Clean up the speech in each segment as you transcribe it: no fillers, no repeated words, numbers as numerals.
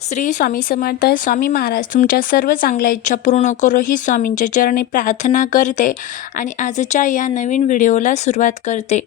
श्री स्वामी समर्थ. स्वामी महाराज तुमच्या सर्व चांगल्या इच्छा पूर्ण करो ही स्वामींच्या चरणी प्रार्थना करते आणि आजच्या या नवीन व्हिडिओला सुरुवात करते.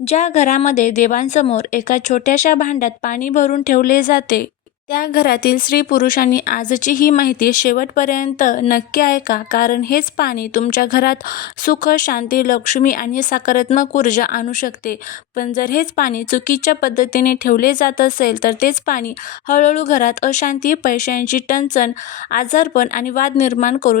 ज्या घरामध्ये देवांसमोर एका छोट्याशा भांड्यात पाणी भरून ठेवले जाते त्या घरातील स्त्री पुरुषांनी आजची ही माहिती शेवटपर्यंत नक्की ऐका, कारण हेच पाणी तुमच्या घरात सुख, शांती, लक्ष्मी आणि सकारात्मक ऊर्जा आणू शकते. पण जर हेच पाणी चुकीच्या पद्धतीने ठेवले जात असेल तर तेच पाणी हळूहळू घरात अशांती, पैशांची टंचन, आजारपण आणि वाद निर्माण करू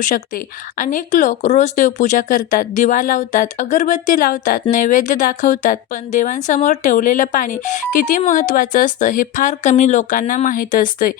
शकते. अनेक लोक रोज देवपूजा करतात, दिवा लावतात, अगरबत्ती लावतात, नैवेद्य दाखवतात, पण देवांसमोर ठेवलेलं पाणी किती महत्त्वाचं असतं हे फार कमी लोकांना माहीत असते.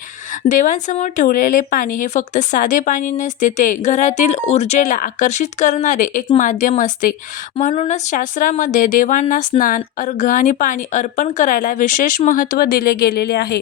देवांसमोर ठेवलेले पाणी हे फक्त साधे पाणी नसते, ते घरातील ऊर्जेला आकर्षित करणारे एक माध्यम असते. म्हणूनच शास्त्रामध्ये देवांना स्नान, अर्घ्य आणि पाणी अर्पण करायला विशेष महत्त्व दिले गेलेले आहे.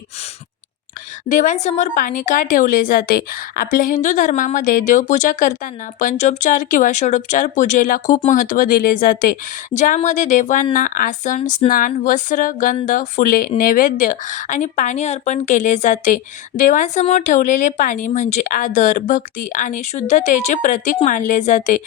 देवांसमोर पाणी का ठेवले जाते? आपल्या हिंदू धर्मामध्ये देवपूजा करताना पंचोपचार किंवा षडोपचार पूजेला खूप महत्त्व दिले जाते, ज्यामध्ये देवांना आसन, स्नान, वस्त्र, गंध, फुले, नैवेद्य आणि पाणी अर्पण केले जाते. देवांसमोर ठेवलेले पाणी म्हणजे आदर, भक्ती आणि शुद्धतेचे प्रतीक मानले जाते.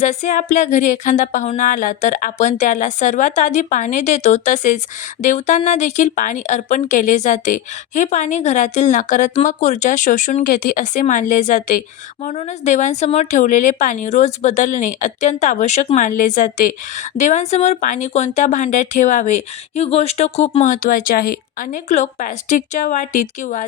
जसे आपल्या घरी एखादा पाहुणा आला तर आपण त्याला सर्वात आधी पाणी देतो, तसेच देवतांना देखील पाणी अर्पण केले जाते. हे पाणी घरातील नकारात्मक ऊर्जा शोषून घेते असे मानले जाते. म्हणूनच देवांसमोर ठेवलेले पाणी रोज बदलणे अत्यंत आवश्यक मानले जाते. देवांसमोर पाणी कोणत्या भांड्यात ठेवावे ही गोष्ट खूप महत्त्वाची आहे. अनेक लोक प्लास्टिकच्या वाटीत किंवा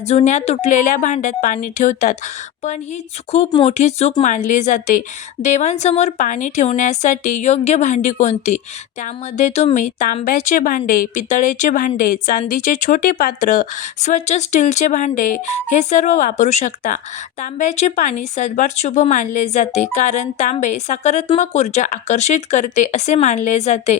जुन्या तुटलेल्या भांड्यात पाणी ठेवतात, पण ही खूप मोठी चूक मानली जाते. देवांसमोर पाणी ठेवण्यासाठी योग्य भांडी कोणती? त्यामध्ये तुम्ही तांब्याचे भांडे, पितळेचे भांडे, चांदीचे छोटे पात्र, स्वच्छ स्टीलचे भांडे हे सर्व वापरू शकता. तांब्याचे पाणी सर्वात शुभ मानले जाते, कारण तांबे सकारात्मक ऊर्जा आकर्षित करते असे मानले जाते.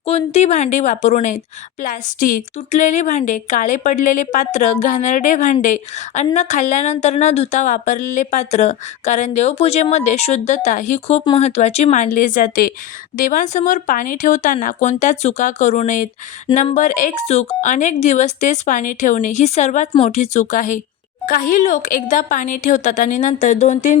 कोणती भांडी वापरू नयेत? प्लास्टिक, तुटलेली भांडे, काळे पडलेले पात्र, घाणेरडे भांडे, अन्न खाल्ल्यानंतर न धुता वापरलेले पात्र, कारण देवपूजेमध्ये शुद्धता ही खूप महत्त्वाची मानली जाते. देवांसमोर पाणी ठेवताना कोणत्या चुका करू नयेत? नंबर 1 चूक, अनेक दिवस तेच पाणी ठेवणे ही सर्वात मोठी चूक आहे. काही लोक एकदा पाणी ठेवतात आणि नंतर 2-3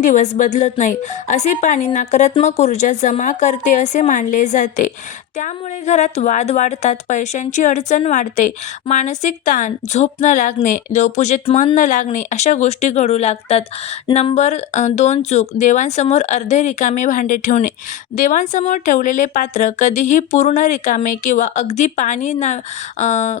दिवस बदलत नाही. असे पाणी नकारात्मक ऊर्जा जमा करते असे मानले जाते. त्यामुळे घरात वाद वाढतात, पैशांची अडचण वाढते, मानसिक ताण, झोप न लागणे, देवपूजेत मन न लागणे अशा गोष्टी घडू लागतात. नंबर 2 चूक, देवांसमोर अर्धे रिकामे भांडे ठेवणे. देवांसमोर ठेवलेले पात्र कधीही पूर्ण रिकामे किंवा अगदी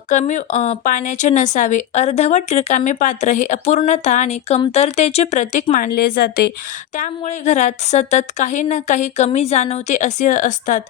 कमी पाण्याचे नसावे. अर्धवट रिकामे पात्र हे अपूर्णता आणि कमतरतेचे प्रतीक मानले जाते. त्यामुळे घरात सतत काही ना काही कमी जाणवते असे असतात.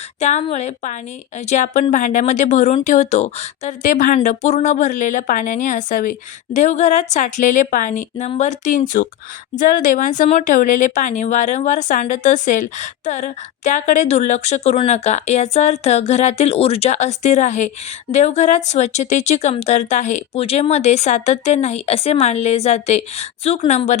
त्यामुळे पाणी जे आपण भांड्यामध्ये भरून ठेवतो तर ते भांडं पूर्ण भरलेलं पाण्याने असावे. देवघरात साठलेले पाणी. नंबर 3 चूक, जर देवांसमोर ठेवलेले पाणी वारंवार सांडत असेल तर त्याकडे दुर्लक्ष करू नका. याचा अर्थ घरातील ऊर्जा अस्थिर आहे. देवघरात स्वच्छतेची कमतरता आहे, पूजेमध्ये सातत्य नाही असे मानले जाते. चूक नंबर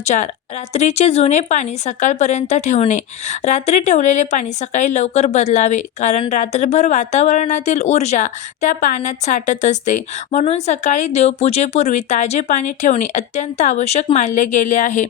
4, रात्रीचे जुने पाणी सकाळपर्यंत ठेवणे. रात्री ठेवलेले पाणी सकाळी लवकर बदलावे, कारण रात्रभर वातावरणातील ऊर्जा त्या पाण्यात साठत असते. म्हणून सकाळी देवपूजेपूर्वी ताजे पाणी ठेवणे अत्यंत आवश्यक मानले गेले आहे.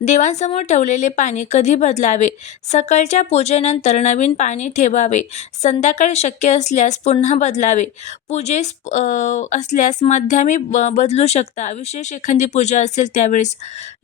देवांसमोर ठेवलेले पाणी कधी बदलावे? सकाळच्या पूजेनंतर नवीन पाणी ठेवावे. संध्याकाळी शक्य असल्यास पुन्हा बदलावे. पूजेस असल्यास मध्यान्ही बदलू शकता, विशेष एखादी पूजा असेल त्यावेळेस.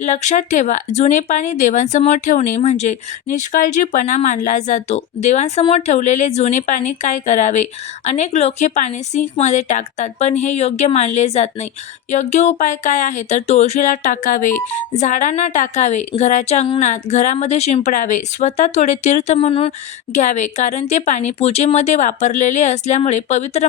लक्षात ठेवा, जुने पाणी देवांसमोर ठेवणे म्हणजे निष्काळजीपणा मानला जातो. देवांसमोर ठेवलेले जुने पाणी काय करावे? अनेक लोक हे पाणी सिंकमध्ये टाकतात, पण हे योग्य मानले जात नाही. योग्य उपाय काय आहे तर तुळशीला टाकावे, झाडांना टाकावे, घराच्या अंगणात, घरामध्ये शिंपडावे. स्वतः थोडे तीर्थ म्हणून घ्यावे, कारण ते पाणी पूजेमध्ये वापरलेले असल्यामुळे पवित्र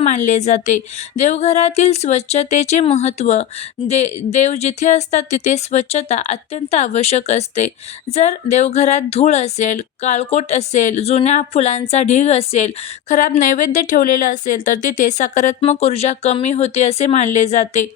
मानले जाते. देवघरातील स्वच्छतेचे महत्त्व. देव जिथे असतात तिथे स्वच्छता अत्यंत आवश्यक असते. जर देवघरात धूळ असेल, काळकोट असेल, जुन्या फुलांचा ढीग असेल, खराब नैवेद्य ठेवलेला असेल तर तिथे सकारात्मक ऊर्जा कमी होते असे मानले जाते.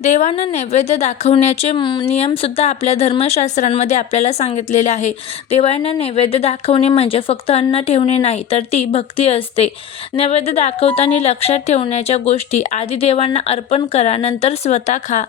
देवांना नैवेद्य दाखवण्याचे नियमसुद्धा आपल्या धर्मशास्त्रांमध्ये आपल्याला सांगितलेले आहे. देवांना नैवेद्य दाखवणे म्हणजे फक्त अन्न ठेवणे नाही, तर ती भक्ती असते. नैवेद्य दाखवताना लक्षात ठेवण्याच्या गोष्टी: आधी देवांना अर्पण करा, नंतर स्वतः खा.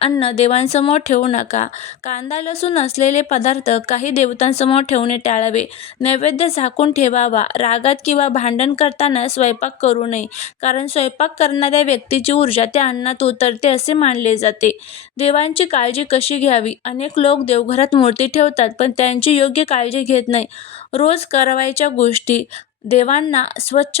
अन्न देवांसमोर ठेवू नका. कांदा लसूण असलेले पदार्थ काही देवतांसमोर ठेवणे टाळावे. नैवेद्य झाकून ठेवावा. रागात किंवा भांडण करताना स्वयंपाक करू नये, कारण स्वयंपाक करणाऱ्या व्यक्तीची ऊर्जा त्या अन्नात उतरते असे मानले जाते. देवांची काळजी कशी घ्यावी: अनेक लोक देवघरात मूर्ती ठेवतात, पण त्यांची योग्य काळजी घेत नाही. रोज करावयाच्या गोष्टी: देवांना स्वच्छ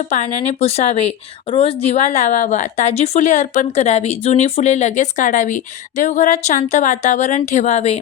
पाण्याने पुसावे, रोज दिवा लावावा, ताजी फुले अर्पण करावी, जुनी फुले लगेच काढावी, देवघरात शांत वातावरण ठेवावे.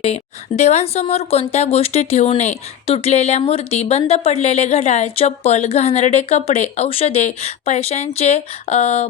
देवांसमोर कोणत्या गोष्टी ठेवू नये: तुटलेल्या मूर्ती, बंद पडलेले घड्याळ, चप्पल, घाणेरडे कपडे, औषधे, पैशांचे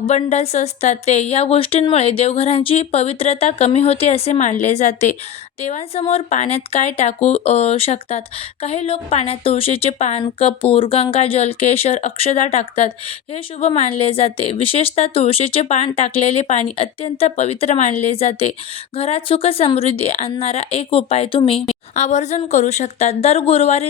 बंडल्स असतात ते. या गोष्टींमुळे देवघरांची पवित्रता कमी होते असे मानले जाते. देवांसमोर पाण्यात काय टाकू शकतात: काही लोक पाण्यात तुळशीचे पान, कपूर, गंगाजल, केशर, अक्षता टाकतात. हे शुभ मानले जाते. विशेषतः तुळशीचे पान टाकलेले पाणी अत्यंत पवित्र मानले जाते. घरात सुख समृद्धी आणणारा एक उपाय तुम्ही आवर्जून करू शकता. दर गुरुवारी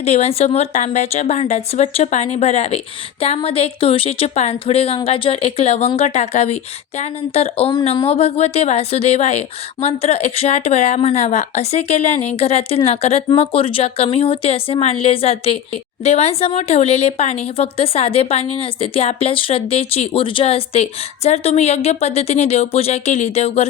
देवांसमोर तांब्याच्या भांड्यात स्वच्छ पाणी भरावे. त्यामध्ये एक तुळशीचे पान, थोडे गंगाजल, एक लवंग टाकावी. त्यानंतर ओम नमो भगवते वासुदेवाय मंत्र 108 वेळा म्हणावा. असे केल्याने घरातील नकारात्मक ऊर्जा कमी होते असे मानले जाते. देवांसमोर ठेवलेले पाणी हे फक्त साधे पाणी नसते, ती आपल्या श्रद्धेची ऊर्जा असते. जर तुम्ही योग्य पद्धतीने देवपूजा केली, देवघर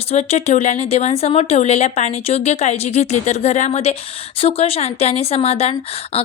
स्वच्छ ठेवल्याने, देवांसमोर ठेवलेल्या पाण्याची योग्य काळजी घेतली, तर घरामध्ये सुख, शांती आणि समाधान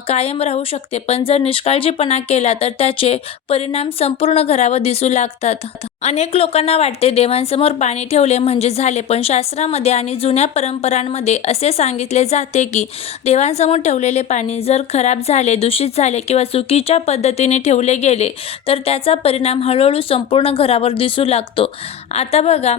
कायम राहू शकते. पण जर निष्काळजीपणा केला तर त्याचे परिणाम संपूर्ण घरावर दिसू लागतात. अनेक लोकांना वाटते देवांसमोर पाणी ठेवले म्हणजे झाले, पण शास्त्रामध्ये आणि जुन्या परंपरांमध्ये असे सांगितले जाते की देवांसमोर ठेवलेले पाणी जर खराब झाले, दूषित झाले किंवा चुकीच्या पद्धतीने ठेवले गेले तर त्याचा परिणाम हळूहळू संपूर्ण घरावर दिसू लागतो. आता बघा,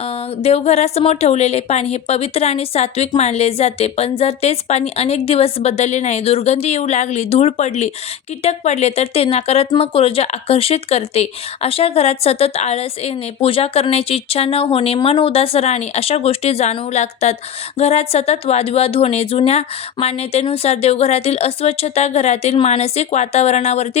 देवघरासमोर ठेवलेले पाणी हे पवित्र आणि सात्विक मानले जाते, पण जर तेच पाणी अनेक दिवस बदलले नाही, दुर्गंधी येऊ लागली, धूळ पडली, कीटक पडले, तर ते नकारात्मक ऊर्जा आकर्षित करते. अशा घरात सतत आळस येणे, पूजा करण्याची इच्छा न होणे, मन उदास राहणे अशा गोष्टी जाणवू लागतात. घरात सतत वादविवाद होणे: जुन्या मान्यतेनुसार देवघरातील अस्वच्छता घरातील मानसिक वातावरणावरती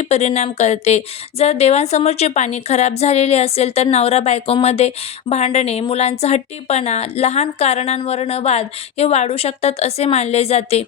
परिणाम करते. जर देवांसमोरचे पाणी खराब झालेले असेल तर नवरा बायकोमध्ये भांडणे, मुलांचा हट्टीपणा, लहान कारणांवरून वाद हे वाढू शकतात असे मानले जाते.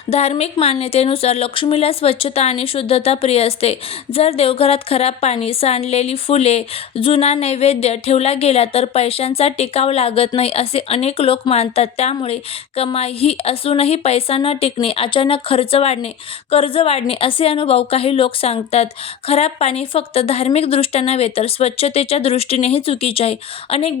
धार्मिक मान्यतेनुसार लक्ष्मीला स्वच्छता आणि शुद्धता प्रिय असते. जर देवघरात खराब पाणी, सांडलेली फुले, जुना नैवेद्य ठेवला गेला तर पैशांचा टिकाव लागत नाही असे अनेक लोक मानतात. त्यामुळे कमाई ही असूनही पैसा न टिकणे, अचानक खर्च वाढणे, कर्ज वाढणे असे अनुभव काही लोक सांगतात. खराब पाणी फक्त धार्मिक दृष्ट्या नव्हे तर स्वच्छतेच्या दृष्टीनेही चुकीचे आहे. अनेक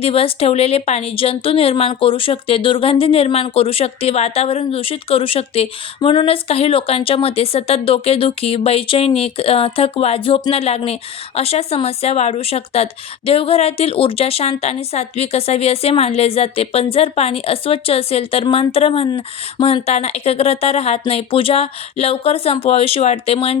दिवस ठेवलेले पाणी जंतू निर्माण करू शकते, दुर्गंधी निर्माण करू शकते, वातावरण दूषित करू शकते. म्हणूनच काही लोकांच्या मते सतत डोकेदुखी, बेचैनी, थकवा, झोप न लागणे अशा समस्या वाढू शकतात. देवघरातील ऊर्जा शांत आणि सात्विक असावी असे मानले जाते, पण जर पाणी अस्वच्छ असेल तर मंत्र म्हणताना एकाग्रता राहत नाही, पूजा लवकर संपवावीशी वाटते, मन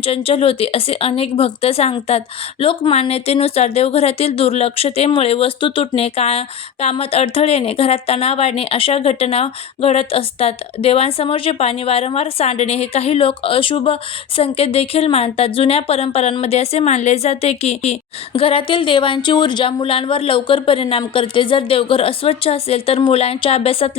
चंचल होते असे अनेक भक्त सांगतात. लोकमान्यतेनुसार देवघरातील दुर्लक्षतेमुळे वस्तू तुटणे, कामात अडथळे येणे, घरात तणाव वाढणे अशा घटना घडत असतात. देवांसमोरचे पाणी वारंवार सांडणे हे काही लोक अशुभ संकेत देखील मानतात. जुन्या परंपरांमध्ये असे मानले जाते की घरातील देवांची ऊर्जा मुलांवर लवकर परिणाम करते. जर देवघर अस्वच्छ असेल तर मुलांच्या अभ्यासात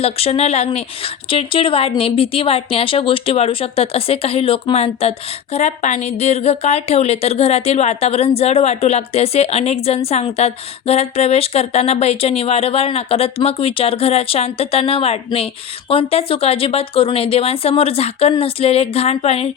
लक्ष न लागणे, चिडचिड वाढणे, भीती वाटणे अशा गोष्टी वाढू शकतात असे काही लोक मानतात. खराब पाणी दीर्घकाळ ठेवले तर घरातील वातावरण जड वाटू लागते असे अनेक जण सांगतात. घरात प्रवेश करताना बेचैनी, वारंवार नकारात्मक विचार, घरात शांतता न वाटणे. कोणत्या चुका अजिबात करू नये: देवांसमोर झाकण नसलेले घाण पाणी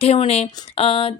ठेवणे,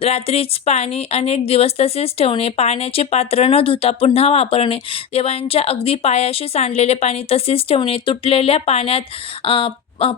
रात्रीच पाणी अनेक दिवस तसेच ठेवणे, पाण्याचे पात्र न धुता पुन्हा वापरणे, देवांच्या अगदी पायाशी सांडलेले पाणी तसेच ठेवणे, तुटलेल्या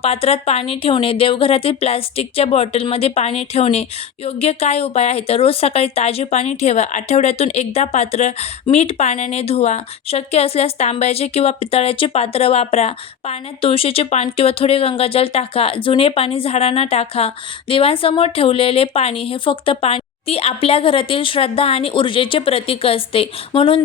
पात्रात पाणी ठेवणे, देवघरातील प्लास्टिकच्या बॉटलमध्ये पाणी ठेवणे. योग्य काय उपाय आहे तर रोज सकाळी ताजे पाणी ठेवा. आठवड्यातून एकदा पात्र मीठ पाण्याने धुवा. शक्य असल्यास तांब्याचे किंवा पितळाचे पात्र वापरा. पाण्यात तुळशीचे पान किंवा थोडे गंगाजल टाका. जुने पाणी झाडांना टाका. देवांसमोर ठेवलेले पाणी हे फक्त पाणी ती आपल्या घरातील श्रद्धा आणि ऊर्जेचे प्रतीक असते. म्हणून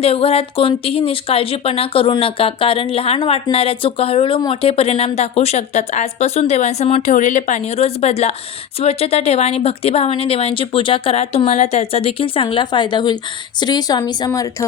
देवघरात कोणतीही निष्काळजीपणा करू नका, कारण लहान वाटणाऱ्या चुका हळूहळू मोठे परिणाम दाखवू शकतात. आजपासून देवांसमोर ठेवलेले पाणी रोज बदला, स्वच्छता ठेवा आणि भक्तिभावाने देवांची पूजा करा. तुम्हाला त्याचा देखील चांगला फायदा होईल. श्री स्वामी समर्थ.